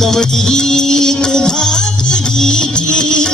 कवडीत भाकरीची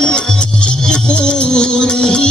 चटकोरही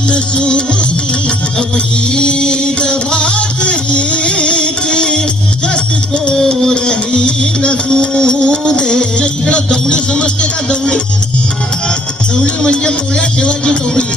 नसू दे. कवडीत भाकरीची चटकोरही नसू दे. इकडं दवडी समजते का? दवडी दवडी म्हणजे पोळ्या ठेवायची दवडी.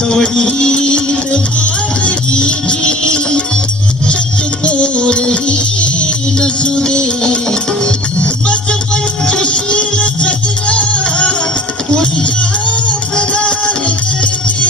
कवडीत भाकरीची चटकोरही नसू दे. मग पंचशील जगना ऊर्जा प्रदान करते.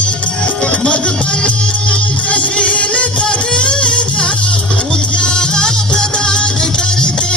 मग पंचशील जगना ऊर्जा प्रदान करते.